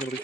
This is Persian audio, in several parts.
بابا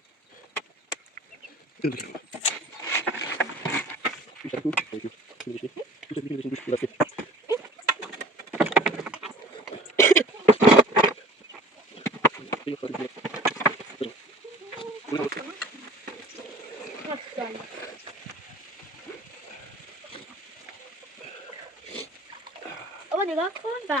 نگاه کن.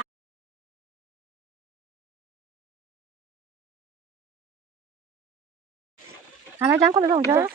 همه جمع کن بذار اونجا.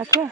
بچه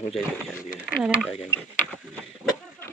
اون جایی دیگه دیگه. برگردیم.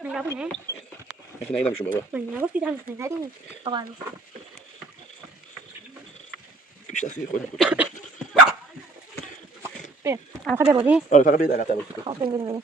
من نبودم. اصلا نیدم شما بابا. من نگفتی دارم ندیدی. آقا بیشتر سی خود بود. بیا. الان خود ببری. آره فقط بید عقب بود. خب بریم.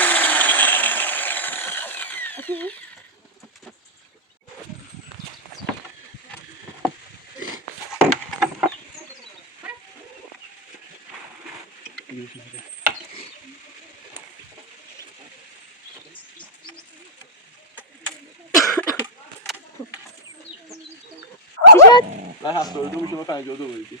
چی شد؟ من 72 میشه 52 بودی.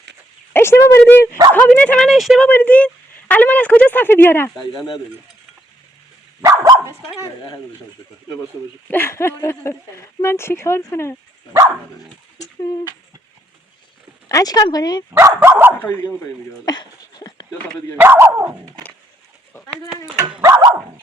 اشتباه بریدین. کابینت من اشتباه بریدین. الان من از کجا صفحه بیارم؟ دقیقاً نداری. من چی کار کنم؟ من چی کار میکنیم؟ کاری دیگه میکنیم دیگه. یا صفحه دیگه.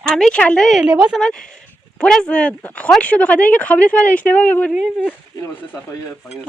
همه کله لباس من پر از خاک شد بخاطر اینکه کابینت من اشتباه ببرید. اینو واسه صفحه پایین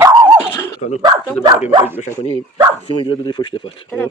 خانم چیز باقی میخواید روشن کنیم سیمو اینجا بذاری پشت پات واسه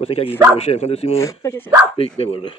اینکه اگه اینجا باشه امکان داره سیمو ببره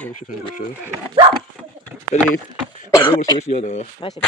نمیشه فهمید باشه بریم بریم برسیمش یاده باشه